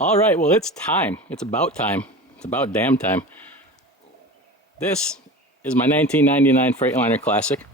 All right, well, it's time. It's about time. It's about damn time. This is my 1999 Freightliner Classic.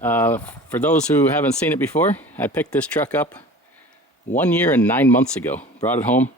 For those who haven't seen it before, I picked this truck up 1 year and 9 months ago. Brought it home,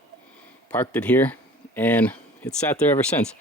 parked it here, and it's sat there ever since.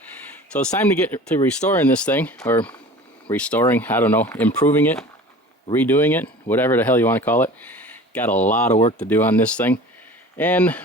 So it's time to get to restoring this thing, or restoring, I don't know, improving it, redoing it, whatever the hell you want to call it. Got a lot of work to do on this thing, and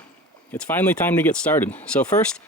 it's finally time to get started. So first,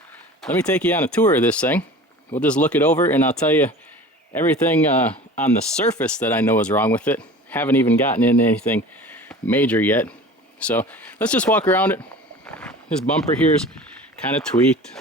let me take you on a tour of this thing. We'll just look it over and I'll tell you everything on the surface that I know is wrong with it. Haven't even gotten into anything major yet. So let's just walk around it. This bumper here is kind of tweaked.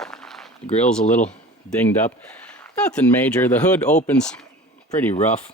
The grill's a little dinged up. Nothing major. The hood opens pretty rough.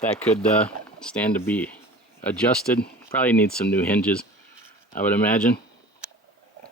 That could stand to be adjusted. Probably needs some new hinges, I would imagine.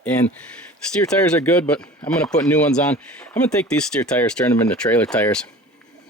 And steer tires are good, but I'm going to put new ones on. I'm going to take these steer tires, turn them into trailer tires.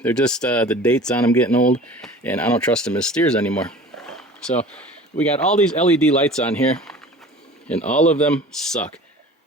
They're just, the dates on them getting old, and I don't trust them as steers anymore. So we got all these LED lights on here, and all of them suck.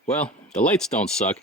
Well, the lights don't suck.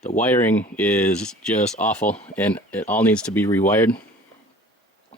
The wiring is just awful, and it all needs to be rewired.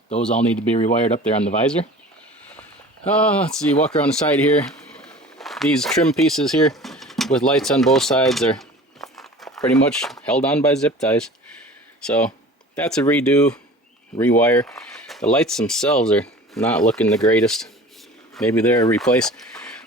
Those all need to be rewired up there on the visor. Let's see, walk around the side here. These trim pieces here with lights on both sides are pretty much held on by zip ties. So that's a redo, rewire. The lights themselves are not looking the greatest. Maybe they're a replace.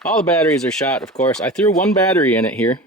All the batteries are shot, of course. I threw one battery in it here.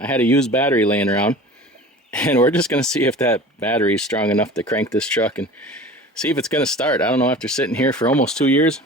I had a used battery laying around. And we're just going to see if that battery is strong enough to crank this truck and see if it's going to start. I don't know, after sitting here for almost 2 years,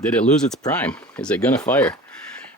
did it lose its prime? Is it going to fire?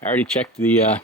I already checked the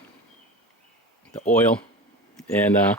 oil, and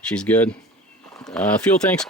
she's good. Fuel tank's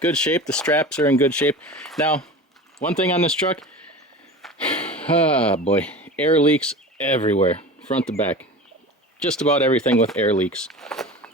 good shape. The straps are in good shape. Now, one thing on this truck, oh boy, air leaks everywhere, front to back. Just about everything with air leaks.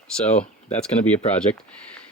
So that's going to be a project.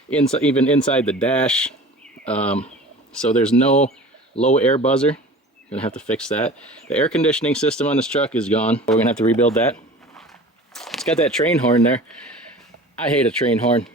Even inside the dash, so there's no low air buzzer. Gonna have to fix that. The air conditioning system on this truck is gone. We're gonna have to rebuild that. It's got that train horn there. I hate a train horn.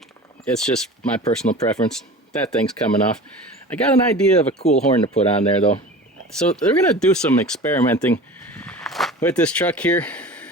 It's just my personal preference. That thing's coming off. I got an idea of a cool horn to put on there though. So they're gonna do some experimenting with this truck here.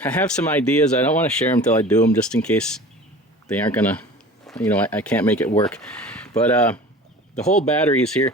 I have some ideas. I don't want to share them until I do them, just in case they aren't gonna, you know, I can't make it work. But the whole battery is here.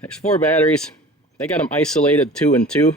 There's 4 batteries. They got them isolated 2 and 2.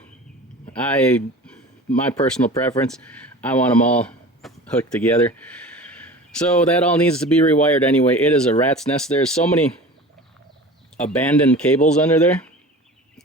My personal preference, I want them all hooked together. So that all needs to be rewired anyway. It is a rat's nest. There's so many abandoned cables under there.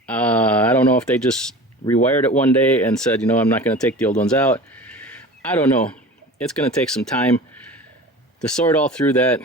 I don't know if they just rewired it one day and said, you know, I'm not going to take the old ones out. I don't know. It's going to take some time to sort all through that.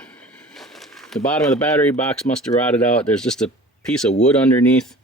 The bottom of the battery box must have rotted out. There's just a piece of wood underneath.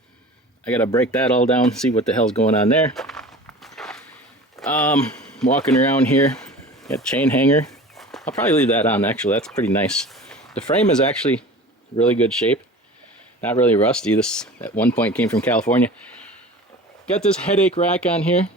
I gotta break that all down, see what the hell's going on there. Walking around here, got chain hanger. I'll probably leave that on, actually. That's pretty nice. The frame is actually really good shape. Not really rusty. This at one point came from California. Got this headache rack on here.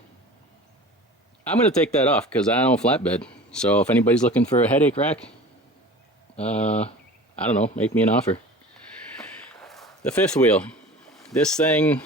I'm gonna take that off because I don't flatbed. So if anybody's looking for a headache rack, I don't know, make me an offer. The fifth wheel. This thing,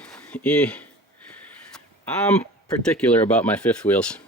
I'm particular about my fifth wheels.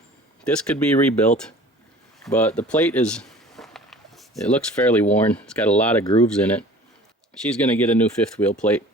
This could be rebuilt, but the plate it looks fairly worn. It's got a lot of grooves in it. She's gonna get a new fifth wheel plate,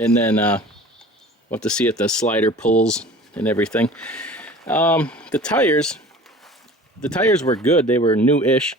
and then we'll have to see if the slider pulls and everything. The tires were good. They were new-ish,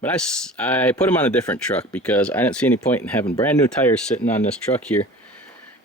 but I put them on a different truck because I didn't see any point in having brand new tires sitting on this truck here.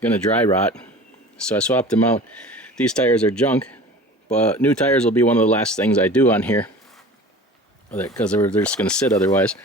Gonna dry rot, so I swapped them out. These tires are junk, but new tires will be one of the last things I do on here because they're just gonna sit otherwise.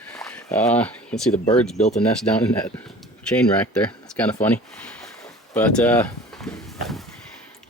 You can see the birds built a nest down in that chain rack there. It's kind of funny, but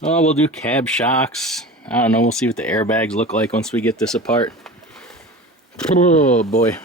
we'll do cab shocks. I don't know, we'll see what the airbags look like once we get this apart. Oh boy,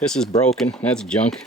this is broken. That's junk.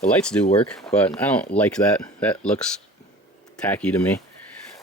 The lights do work, but I don't like that. That looks tacky to me.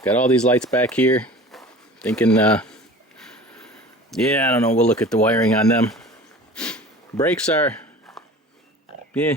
Got all these lights back here. Thinking, yeah, I don't know, we'll look at the wiring on them. Brakes are, yeah,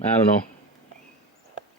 I don't know.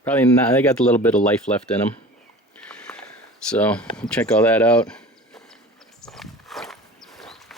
Probably not, they got a little bit of life left in them. So, check all that out.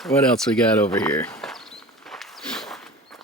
What else we got over here?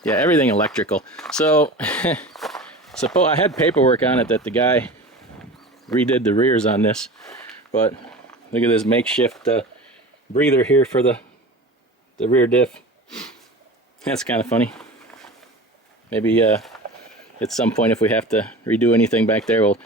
Yeah, everything electrical. So, suppose I had paperwork on it that the guy redid the rears on this, but look at this makeshift breather here for the rear diff. That's kind of funny. Maybe at some point, if we have to redo anything back there, we'll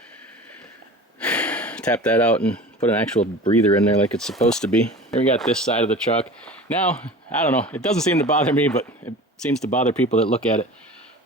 tap that out and put an actual breather in there like it's supposed to be. Here we got this side of the truck. Now, I don't know, it doesn't seem to bother me, but it seems to bother people that look at it.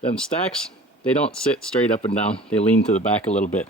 Them stacks, they don't sit straight up and down. They lean to the back a little bit.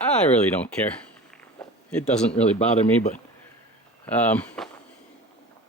I really don't care. It doesn't really bother me, but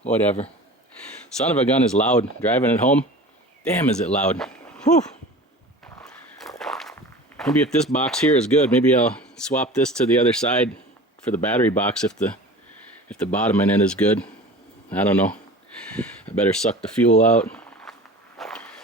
whatever. Son of a gun is loud. Driving it home, damn is it loud. Whew. Maybe if this box here is good, maybe I'll swap this to the other side for the battery box if the bottom end is good. I don't know. I better suck the fuel out.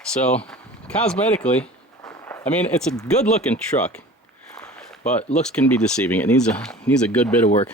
So, cosmetically, I mean, it's a good looking truck, but looks can be deceiving. It needs a good bit of work.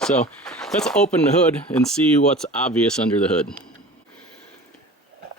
So, let's open the hood and see what's obvious under the hood.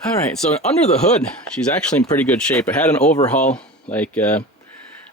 All right, so under the hood, she's actually in pretty good shape. It had an overhaul, like, I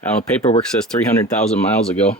don't know, paperwork says 300,000 miles ago.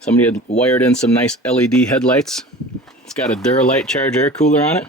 Somebody had wired in some nice LED headlights. It's got a Duralite charge air cooler on it.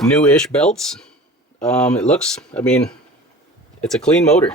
New-ish belts. It looks, I mean, it's a clean motor.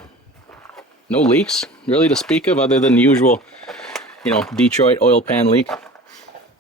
No leaks, really, to speak of, other than the usual, you know, Detroit oil pan leak.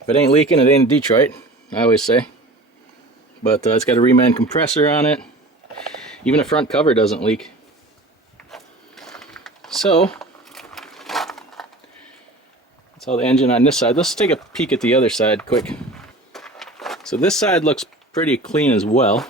If it ain't leaking, it ain't Detroit, I always say. But it's got a reman compressor on it. Even the front cover doesn't leak. So, that's all the engine on this side. Let's take a peek at the other side quick. So this side looks pretty clean as well.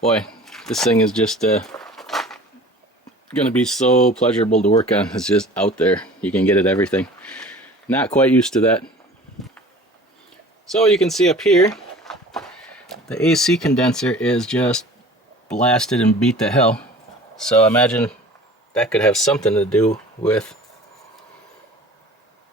Boy, this thing is just gonna be so pleasurable to work on. It's just out there. You can get at everything. Not quite used to that. So you can see up here, the AC condenser is just blasted and beat to hell. So imagine that could have something to do with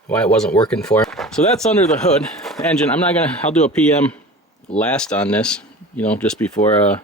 why it wasn't working for him. So that's under the hood. Engine, I'll do a PM last on this, you know, just before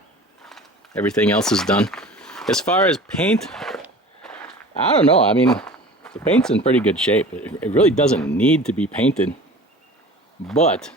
everything else is done. As far as paint, I don't know. I mean, the paint's in pretty good shape. It really doesn't need to be painted, but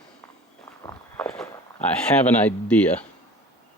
I have an idea.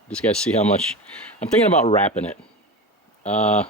Just gotta see how much. I'm thinking about wrapping it, but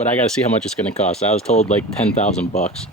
I gotta see how much it's gonna cost. I was told like 10,000 bucks.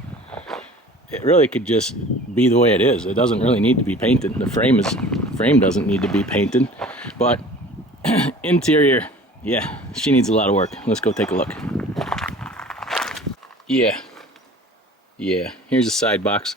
It really could just be the way it is. It doesn't really need to be painted. The frame doesn't need to be painted, but interior, yeah, she needs a lot of work. Let's go take a look. Yeah, here's a side box.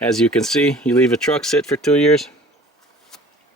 As you can see, you leave a truck sit for 2 years,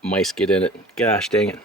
mice get in it. Gosh dang it.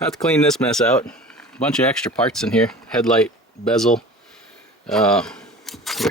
I have to clean this mess out. Bunch of extra parts in here. Headlight bezel. Your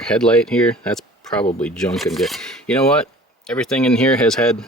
headlight here, that's probably junk and good. You know what? Everything in here has had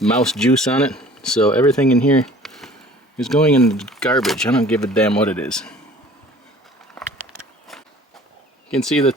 mouse juice on it, so everything in here is going in the garbage. I don't give a damn what it is. You can see that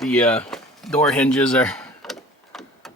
the door hinges are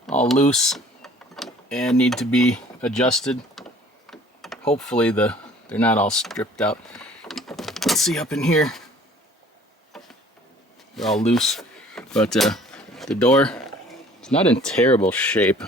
all loose and need to be adjusted. Hopefully they're not all stripped out. Let's see up in here. They're all loose, but the door is not in terrible shape.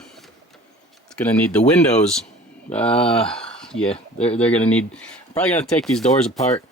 It's gonna need the windows. Yeah, they're gonna need. I'm probably gonna take these doors apart,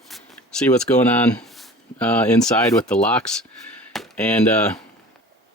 see what's going on inside with the locks and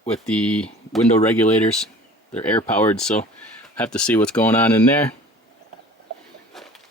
with the window regulators. They're air powered, so I have to see what's going on in there.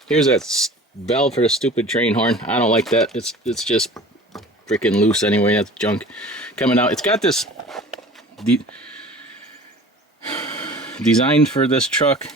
Here's that valve for the stupid train horn. I don't like that. It's just freaking loose anyway. That's junk coming out. It's got this designed for this truck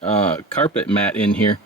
carpet mat in here,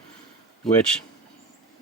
which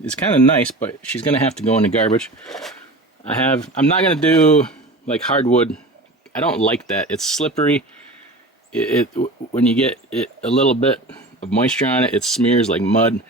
is kind of nice, but she's gonna have to go in the garbage. I'm not gonna do like hardwood. I don't like that. It's slippery. When you get a little bit of moisture on it, it smears like mud.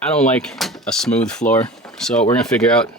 I don't like a smooth floor, so we're gonna figure out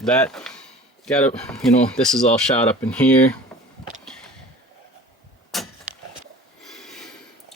that. Gotta, you know, this is all shot up in here.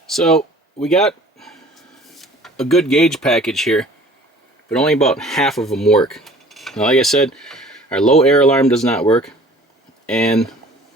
So we got a good gauge package here, but only about half of them work. Now, like I said, our low air alarm does not work, and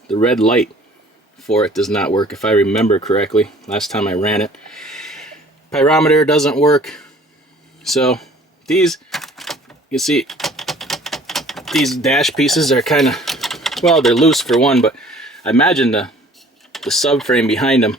the red light for it does not work, if I remember correctly, last time I ran it. Pyrometer doesn't work. So these, you see, these dash pieces are kind of, well, they're loose for one, but I imagine the subframe behind them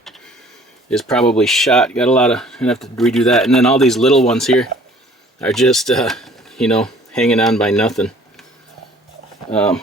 is probably shot. Got a lot of, I'm gonna have to redo that. And then all these little ones here are just, you know, hanging on by nothing. And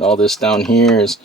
all this down here is,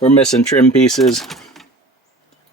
we're missing trim pieces.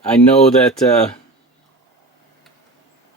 I know that, well,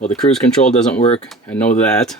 the cruise control doesn't work. I know that.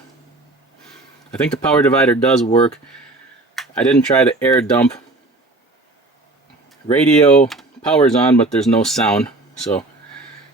I think the power divider does work. I didn't try the air dump. Radio power's on, but there's no sound, so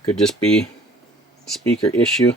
could just be speaker issue.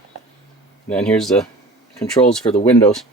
And then here's the controls for the windows.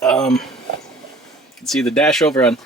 You can see the dash over on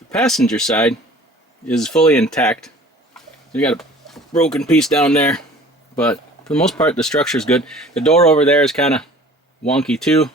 the passenger side is fully intact. You got a broken piece down there, but for the most part the structure is good. The door over there is kind of wonky too,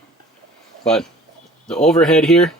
but the overhead here,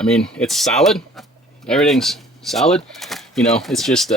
I mean, it's solid. Everything's solid. You know, it's just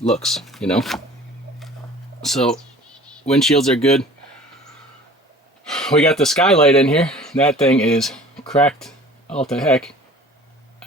looks, you know. So windshields are good. We got the skylight in here. That thing is cracked all to heck.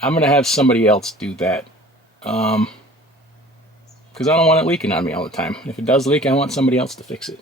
I'm gonna have somebody else do that, because I don't want it leaking on me all the time. If it does leak, I want somebody else to fix it.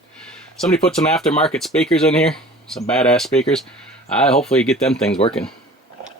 Somebody put some aftermarket speakers in here, some badass speakers. I hopefully get them things working.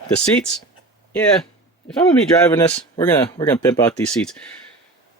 The seats, yeah. If I'm gonna be driving this, we're gonna pimp out these seats.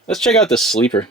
Let's check out the sleeper.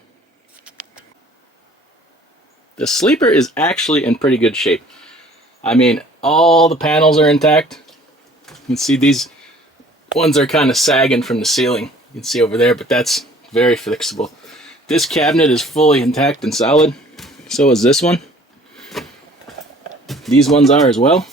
The sleeper is actually in pretty good shape. I mean, all the panels are intact. You can see these ones are kind of sagging from the ceiling. You can see over there, but that's very flexible. This cabinet is fully intact and solid. So is this one. These ones are as well.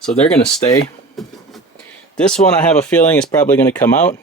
So they're gonna stay. This one, I have a feeling, is probably gonna come out.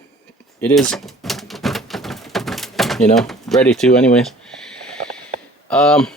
It is, you know, ready to anyways. I'm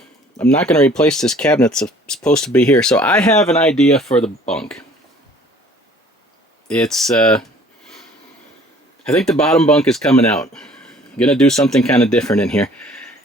not gonna replace this cabinet. It's supposed to be here. So I have an idea for the bunk. It's, I think the bottom bunk is coming out. I'm gonna do something kind of different in here.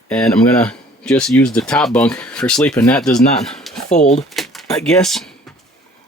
And I'm gonna just use the top bunk for sleeping. That does not fold, I guess.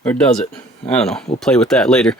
Or does it? I don't know. We'll play with that later.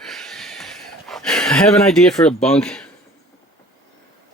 I have an idea for a bunk,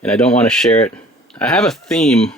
and I don't want to share it. I have a theme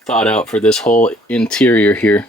thought out for this whole interior here,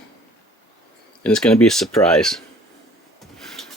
and it's going to be a surprise.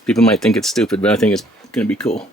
People might think it's stupid, but I think it's going to be cool.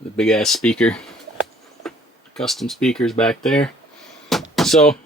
The big ass speaker, custom speakers back there. So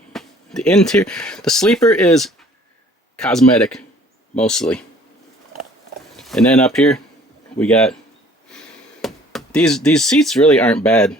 the interior, the sleeper is cosmetic mostly, and then up here we got these seats. Really aren't bad.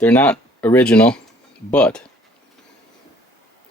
They're not original, but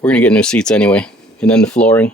we're gonna get new seats anyway. And then the flooring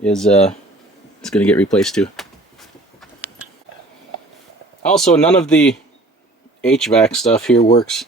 is it's gonna get replaced too. Also, none of the HVAC stuff here works,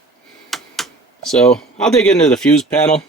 so I'll dig into the fuse panel.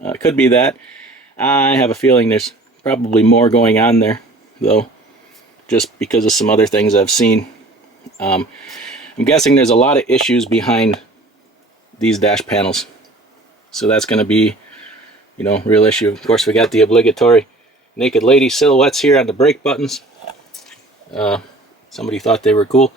It could be that. I have a feeling there's probably more going on there, though, just because of some other things I've seen. I'm guessing there's a lot of issues behind these dash panels, so that's going to be, you know, real issue. Of course, we got the obligatory naked lady silhouettes here on the brake buttons. Somebody thought they were cool.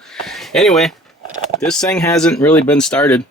Anyway, this thing hasn't really been started.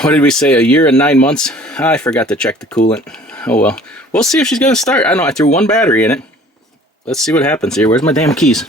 What did we say, a year and 9 months? I forgot to check the coolant. Oh well. We'll see if she's going to start. I don't know, I threw one battery in it. Let's see what happens here. Where's my damn keys?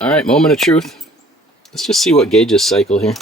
Alright, moment of truth. Let's just see what gauges cycle here.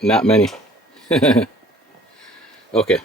Not many. Okay.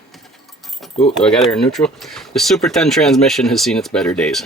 Ooh, do I got it in neutral? The Super 10 transmission has seen its better days.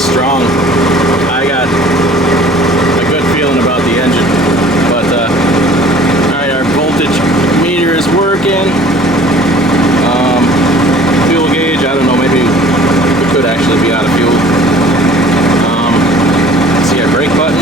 Strong. I got a good feeling about the engine. But alright, our voltage meter is working. Fuel gauge, I don't know, maybe it could actually be out of fuel. Let's see our brake button.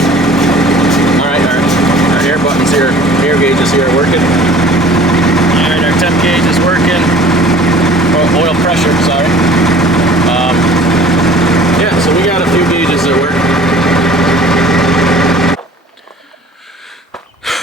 Alright, our air buttons here, air gauges here are working. Alright, our temp gauge is working. Oh, oil pressure, sorry. Yeah, so we got a few gauges that work.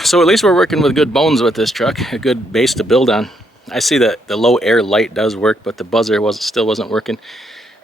So at least we're working with good bones with this truck, a good base to build on. I see that the low air light does work, but the buzzer still wasn't working.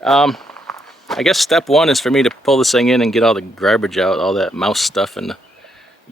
I guess step one is for me to pull this thing in and get all the garbage out, all that mouse stuff, and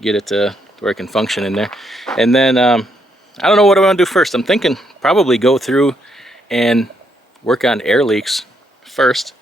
get it to where it can function in there. And then, I don't know what I want to do first. I'm thinking probably go through and work on air leaks first.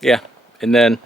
Yeah, and then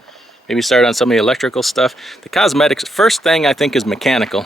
maybe start on some of the electrical stuff. The cosmetics, first thing I think is mechanical,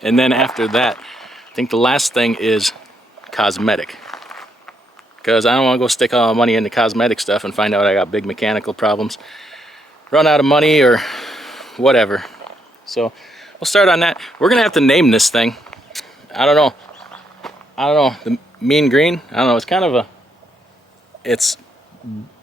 and then after that I think the last thing is cosmetic, because I don't want to go stick all my money into cosmetic stuff and find out I got big mechanical problems, run out of money or whatever. So we'll start on that. We're gonna have to name this thing. I don't know, the mean green, I don't know, it's kind of a, it's,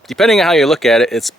depending on how you look at it, it's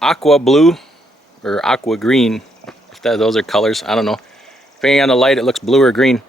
aqua blue or aqua green, if those are colors, I don't know. Depending on the light, it looks blue or green.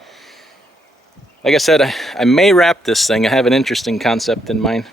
Like I said, I may wrap this thing. I have an interesting concept in mind,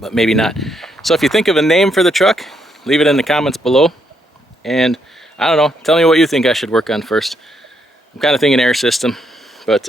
but maybe not. So if you think of a name for the truck, leave it in the comments below. And I don't know, tell me what you think I should work on first. I'm kind of thinking air system, but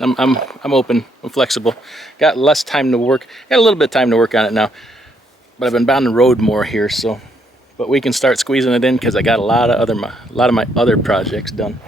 I'm open, I'm flexible. Got less time to work, got a little bit of time to work on it now, but I've been bound to road more here, so, but we can start squeezing it in because I got a lot of my other projects done.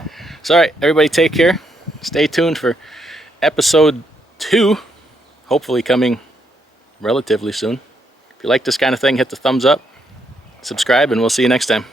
So all right, everybody take care. Stay tuned for episode 2, hopefully coming relatively soon. If you like this kind of thing, hit the thumbs up, subscribe, and we'll see you next time.